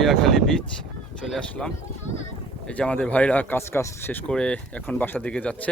Guliakhali beach চলে আসলাম। এই যে আমাদের ভাইরা কাজ শেষ করে এখন বাসার দিকে যাচ্ছে।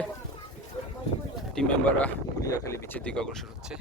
টিম মেম্বাররা গুলিয়াখালী বিচের দিকে অগ্রসর হচ্ছে।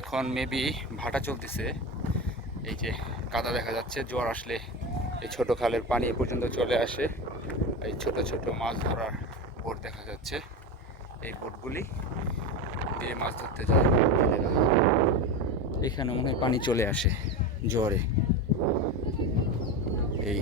এখন মেবি ভাটা চলতেছে। এই যে কাদা দেখা যাচ্ছে, জোয়ার আসলে এই ছোট খালের পানি এ পর্যন্ত চলে আসে। এই ছোট ছোট মাছ ধরার বোট দেখা যাচ্ছে। এই বোটগুলি দিয়ে মাছ ধরতে যায়। এখানে মনে হয় পানি চলে আসে জোয়ারে। এই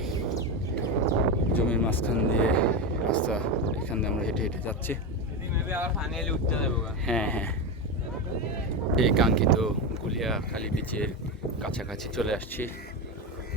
জমির মাঝখান দিয়ে রাস্তা, এখান দিয়ে আমরা হেঁটে হেঁটে যাচ্ছি। হ্যাঁ হ্যাঁ, এই কাঙ্ক্ষিত গুলিয়াখালী বিচের কাছাকাছি চলে আসছি।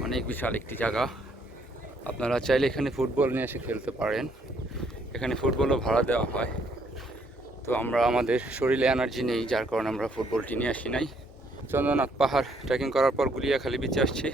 অনেক বিশাল একটি জায়গা। আপনারা চাইলে এখানে ফুটবল নিয়ে এসে খেলতে পারেন। এখানে ফুটবলও ভাড়া দেওয়া হয়। তো আমরা আমাদের শরীরে এনার্জি নেই, যার কারণে আমরা ফুটবলটি নিয়ে আসি নাই। চন্দ্রনাথ পাহাড় ট্রেকিং করার পর গুলিয়াখালী বিচে আসছি,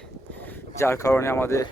যার কারণে আমাদের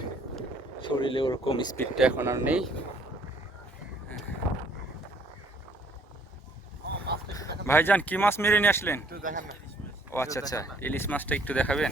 শরীরে ওরকম স্পিডটা এখন আর নেই। ভাইজান কি মাছ মেরে নিয়ে আসলেন? ও আচ্ছা আচ্ছা, ইলিশ মাছটা একটু দেখাবেন?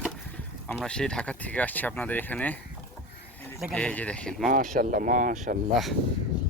আমরা সেই ঢাকা থেকে আসছি আপনাদের এখানে। এই যে দেখেন, মাশাল্লাহ মাশাল্লাহ,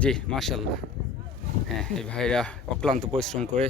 জি মাশাল্লাহ। হ্যাঁ, এই ভাইরা অক্লান্ত পরিশ্রম করে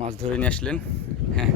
মাছ ধরে নিয়ে আসলেন। হ্যাঁ,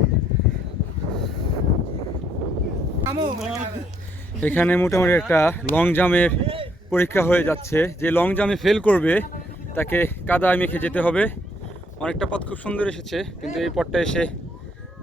এখানে মোটামুটি একটা লং জাম্পের পরীক্ষা হয়ে যাচ্ছে। যে লং জাম্পে ফেল করবে তাকে কাদায় মেখে যেতে হবে। অনেকটা পথ খুব সুন্দর এসেছে, কিন্তু এই পথটা এসে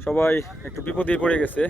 সবাই একটু বিপদেই পড়ে গেছে।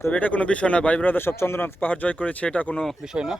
তবে এটা কোনো বিষয় না, ভাই ব্রাদার সব চন্দ্রনাথ পাহাড় জয় করেছে, এটা কোনো বিষয় না।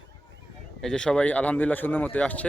এই যে সবাই আলহামদুলিল্লাহ সুন্দর মতো আসছে।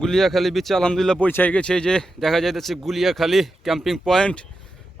গুলিয়াখালী বিচে আলহামদুলিল্লাহ পৌঁছাই গেছে। এই যে দেখা যাইতেছে গুলিয়াখালী ক্যাম্পিং পয়েন্ট।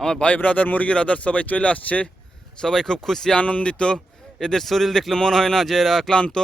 আমার ভাই ব্রাদার, মুরগির আদার সবাই চলে আসছে। সবাই খুব খুশি, আনন্দিত। এদের শরীর দেখলে মনে হয় না যে এরা ক্লান্ত।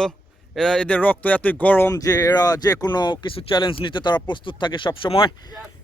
এদের রক্ত এতই গরম যে এরা যে কোনো কিছু চ্যালেঞ্জ নিতে তারা প্রস্তুত থাকে সব সময়।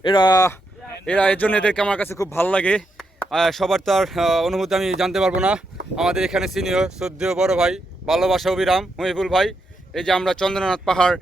এরা এর জন্য এদেরকে আমার কাছে খুব ভালো লাগে। সবার তার অনুভূতি আমি জানতে পারবো না। আমাদের এখানে সিনিয়র শ্রদ্ধেয় বড় ভাই, ভালোবাসা অবিরাম মহিবুল ভাই। এই যে আমরা চন্দ্রনাথ পাহাড়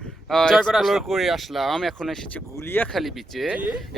এক্সপ্লোর করে আসলাম, এখন এসেছি গুলিয়াখালী বিচে।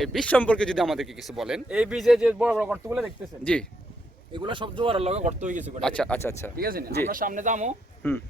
এই বিচ সম্পর্কে যদি আমাদেরকে কিছু বলেন। এই বিচে যে বড় বড় গর্তগুলো দেখতেছেন, জি, এগুলো সব জোয়ারের লগে গর্ত হয়ে গেছে। আচ্ছা আচ্ছা আচ্ছা, ঠিক আছে। আমরা সামনে যাবো,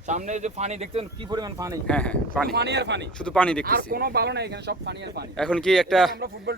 সামনে যে পানি দেখতেছেন কি পরিমাণ পানি। হ্যাঁ হ্যাঁ, পানি পানি আর পানি, শুধু পানি আর দেখতেছি। কোনো ভালো নাই এখানে, সব পানি আর পানি। এখন কি একটা আমরা ফুটবল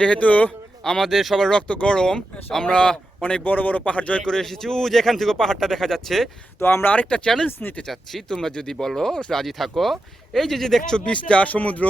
যেহেতু আমাদের সবার রক্ত গরম, আমরা অনেক বড় বড় পাহাড় জয় করে এসেছি। ও যেখান থেকে পাহাড়টা দেখা যাচ্ছে। তো আমরা আরেকটা চ্যালেঞ্জ নিতে চাচ্ছি, তোমরা যদি বলো রাজি থাকো। এই যে যে দেখছো বিচটা, সমুদ্র,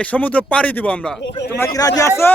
এই সমুদ্র পাড়ি দিব আমরা। তোমরা কি রাজি আছো?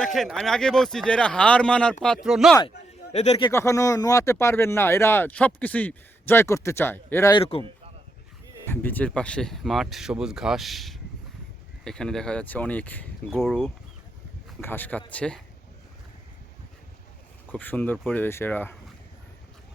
দেখেন, আমি আগে বলছি যে এরা হার মানার পাত্র নয়। এদেরকে কখনো নোয়াতে পারবেন না। এরা সব কিছুই জয় করতে চায়, এরা এরকম। বিচের পাশে মাঠ, সবুজ ঘাস। এখানে দেখা যাচ্ছে অনেক গরু ঘাস খাচ্ছে। খুব সুন্দর পরিবেশ, এরা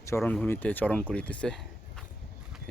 চরণভূমিতে চরণ করিতেছে।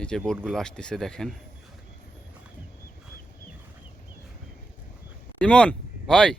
এই যে বোটগুলো আসতেছে দেখেন। ইমন ভাই,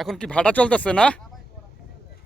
এখন কি ভাটা চলতেছে না?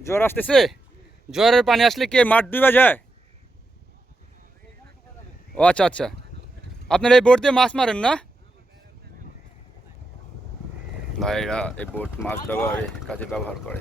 জ্বর আসতেছে? জ্বরের পানি আসলে কি মাঠ ডুবা যায়? ও আচ্ছা আচ্ছা, আপনারা এই বোট দিয়ে মাছ মারেন না? ভাইরা এই বোট মাছ ব্যবহারে কাজে ব্যবহার করে।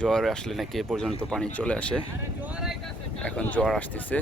জ্বর আসলে নাকি এ পর্যন্ত পানি চলে আসে। এখন জ্বর আসতেছে।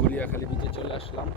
গুলিয়াখালী বিচে চলে আসলাম।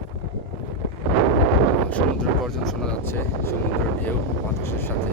সমুদ্রের গর্জন শোনা যাচ্ছে, সমুদ্রের ঢেউ বাতাসের সাথে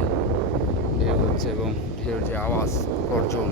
ঢেউ হচ্ছে, এবং ঢেউর যে আওয়াজ, গর্জন,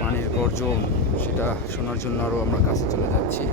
পানির গর্জন, সেটা শোনার জন্য আরও আমরা কাছে চলে যাচ্ছি।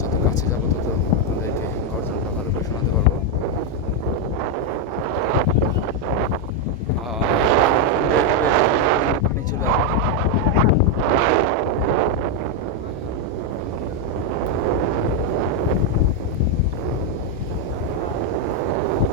যত কাছে যাবো তত আমাদেরকে গর্জনটা ভালো করে শোনাতে পারবো। পানি চলে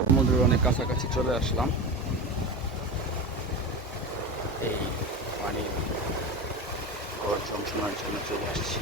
সমুদ্রের অনেক কাছাকাছি চলে আসলাম। এই পানির গর্জন শোনার জন্য চলে আসছি।